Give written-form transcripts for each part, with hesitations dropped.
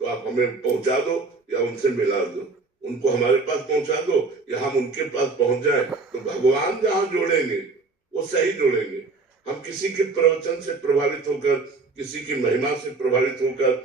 तो आप हमें पहुंचा दो या उनसे मिला दो, उनको हमारे पास पहुंचा दो या हम उनके पास पहुंच जाए। तो भगवान जहां जोड़ेंगे वो सही जोड़ेंगे। हम किसी के प्रवचन से प्रभावित होकर, किसी की महिमा से प्रभावित होकर,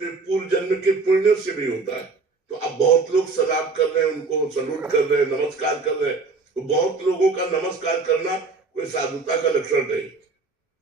फिर पूर्व जन्म के पुण्य से भी होता है। तो अब बहुत लोग सलाम कर रहे हैं, उनको सलूट कर रहे हैं, नमस्कार कर रहे हैं। तो बहुत लोगों का नमस्कार करना कोई साधुता का लक्षण नहीं।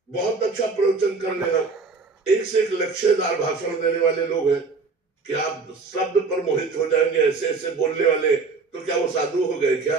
बहुत अच्छा प्रवचन कर लेना, एक से एक लक्ष्यदार भाषण देने वाले लोग हैं कि आप शब्द पर मोहित हो जाएंगे, ऐसे ऐसे बोलने वाले, तो क्या वो साधु हो गए क्या?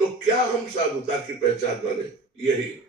तो क्या हम साधुता की पहचान बने? यही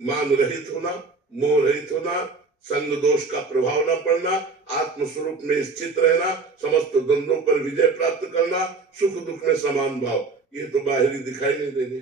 मान रहित होना, मोह रहित होना, संग दोष का प्रभाव न पड़ना, आत्मस्वरूप में स्थित रहना, समस्त द्वंद्वों पर विजय प्राप्त करना, सुख दुख में समान भाव। ये तो बाहरी दिखाई नहीं देंगे।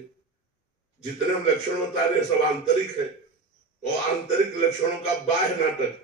जितने हम लक्षण बता रहे सब आंतरिक है, और आंतरिक लक्षणों का बाह्य नाटक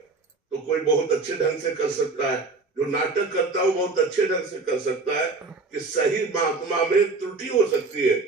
तो कोई बहुत अच्छे ढंग से कर सकता है। जो नाटक करता है वो बहुत अच्छे ढंग से कर सकता है कि सही महात्मा में त्रुटि हो सकती है,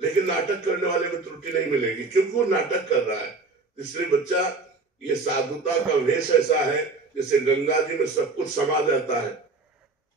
लेकिन नाटक करने वाले में त्रुटि नहीं मिलेगी, क्योंकि वो नाटक कर रहा है। इसलिए बच्चा, ये साधुता का वेश ऐसा है जैसे गंगा जी में सब कुछ समा जाता है,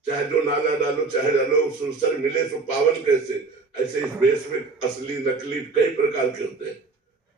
चाहे जो नाला डालो चाहे डालो, सुरसर मिले तो पावन कैसे, ऐसे इस वेश में असली नकली कई प्रकार के होते हैं।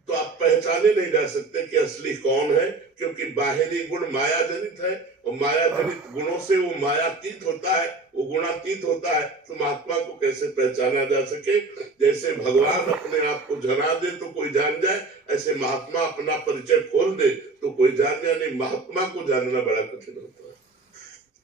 तो आप पहचाने नहीं जा सकते कि असली कौन है, क्योंकि बाहरी गुण माया जनित है, और माया जनित गुणों से वो मायातीत होता है, वो गुणातीत होता है। तो महात्मा को कैसे पहचाना जा सके? जैसे भगवान अपने आप को जना दे तो कोई जान जाए, ऐसे महात्मा अपना परिचय खोल दे तो कोई जान जाए नहीं। महात्मा को जानना बड़ा कठिन होता है।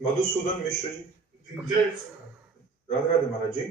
मधुसूदन मिश्र जी, राधे राधे महाराज जी।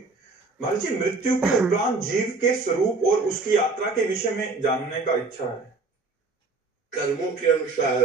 महाराज जी, मृत्यु के उपरांत जीव के स्वरूप और उसकी यात्रा के विषय में जानने का इच्छा है। कर्मों के अनुसार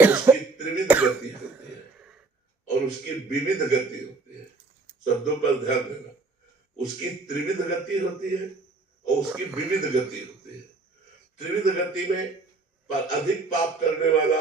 उसकी त्रिविध गति होती है और उसकी विविध गति होती है। शब्दों पर ध्यान देना, उसकी त्रिविध गति होती है और उसकी विविध गति होती है। त्रिविध गति में पर अधिक पाप करने वाला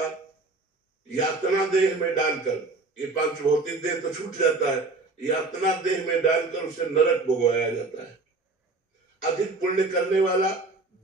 यातना देह में डालकर, ये पांच भौतिक देह तो छूट जाता है, यातना देह में डालकर उसे नरक भोगवाया जाता है। अधिक पुण्य करने वाला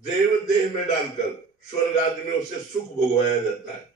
देव देह में डालकर स्वर्ग आदि में उसे सुख भोगवाया जाता है।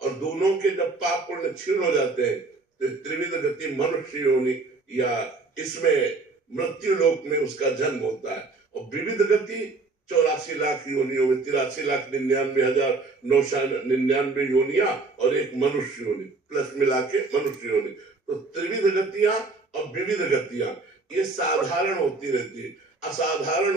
और दोनों के जब पाप पुण्य क्षीण हो जाते हैं तो त्रिविध गति मनुष्य योनि या इसमें मृत्यु लोक में उसका जन्म होता है। और विविध गति 84 लाख योनियों में 83,99,999 योनिया और एक मनुष्य योनि प्लस मिला के मनुष्य योनि। तो त्रिविध गतियां और विविध गतियां ये साधारण होती रहती है। असाधारण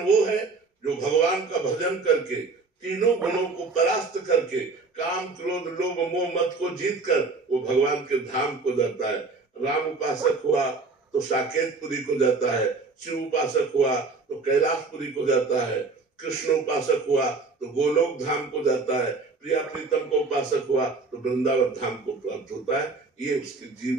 वो है जो भगवान का भजन करके तीनों गुणों को परास्त करके काम क्रोध लोभ मोह मत को जीत कर वो भगवान के धाम को जाता है। राम उपासक हुआ तो साकेतपुरी को जाता है, शिव उपासक हुआ तो कैलाशपुरी को जाता है, कृष्ण उपासक हुआ तो गोलोक धाम को जाता है, प्रिया प्रीतम को उपासक हुआ तो वृंदावन धाम को प्राप्त होता है। ये उसकी जीव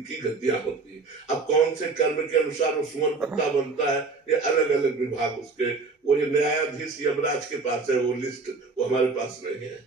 की गतियां होती है। अब कौन से कर्म के अनुसार वो सुमन कुत्ता बनता है, ये अलग अलग विभाग उसके, वो ये न्यायाधीश यमराज के पास है वो लिस्ट, वो हमारे पास नहीं है।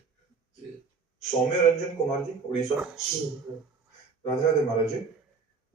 सौम्य रंजन कुमार जी, उड़ीसा। राधे राधे महाराज जी।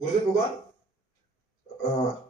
गुरुदेव भगवान,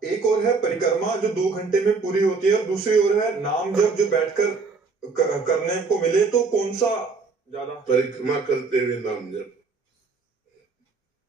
एक और है परिक्रमा जो 2 घंटे में पूरी होती है, और दूसरी ओर है नाम जप जो बैठकर करने को मिले, तो कौन सा ज्यादा? परिक्रमा करते हुए नाम जप।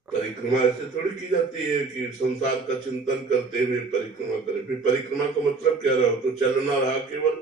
परिक्रमा ऐसे थोड़ी की जाती है कि संसार का चिंतन करते हुए परिक्रमा करें। फिर परिक्रमा का मतलब क्या रहा? तो चलना रहा केवल।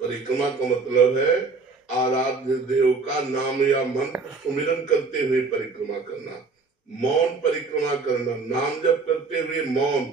परिक्रमा का मतलब है आराध्य देव का नाम या मंत्र सुमिरन करते हुए परिक्रमा करना, मौन परिक्रमा करना, नाम जप करते हुए मौन,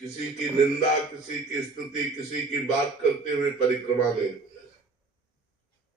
किसी की निंदा, किसी की स्तुति, किसी की बात करते हुए परिक्रमा नहीं।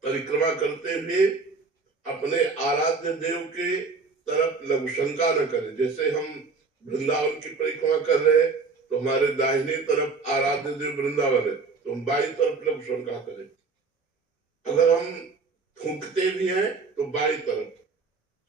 परिक्रमा करते हुए अपने आराध्य देव के तरफ लघु शंका न करें। जैसे हम वृंदावन की परिक्रमा कर रहे हैं तो हमारे दाहिनी तरफ आराध्य देव वृंदावन है, तो हम बाई तरफ लघु शंका करें। अगर हम थूकते भी हैं तो बाई तरफ,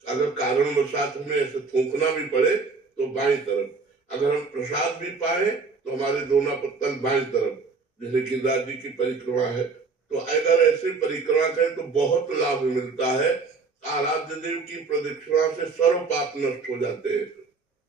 अगर कारणवशात हमें ऐसे थूकना भी पड़े तो बाई तरफ, अगर हम प्रसाद भी पाए तो हमारे दोनों पत्तल बाई तरफ, जैसे गिरिराज जी की परिक्रमा है। तो अगर ऐसे परिक्रमा करें तो बहुत लाभ मिलता है। आराध्य देव की प्रदक्षिणा से सर्व पाप नष्ट हो जाते हैं।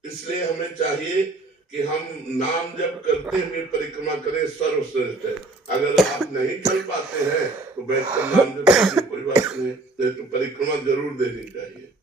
इसलिए हमें चाहिए कि हम नाम जप करते हुए परिक्रमा करें, सर्वश्रेष्ठ है। अगर आप नहीं चल पाते हैं तो बैठकर नाम जप कोई बात नहीं, तो परिक्रमा जरूर देनी चाहिए।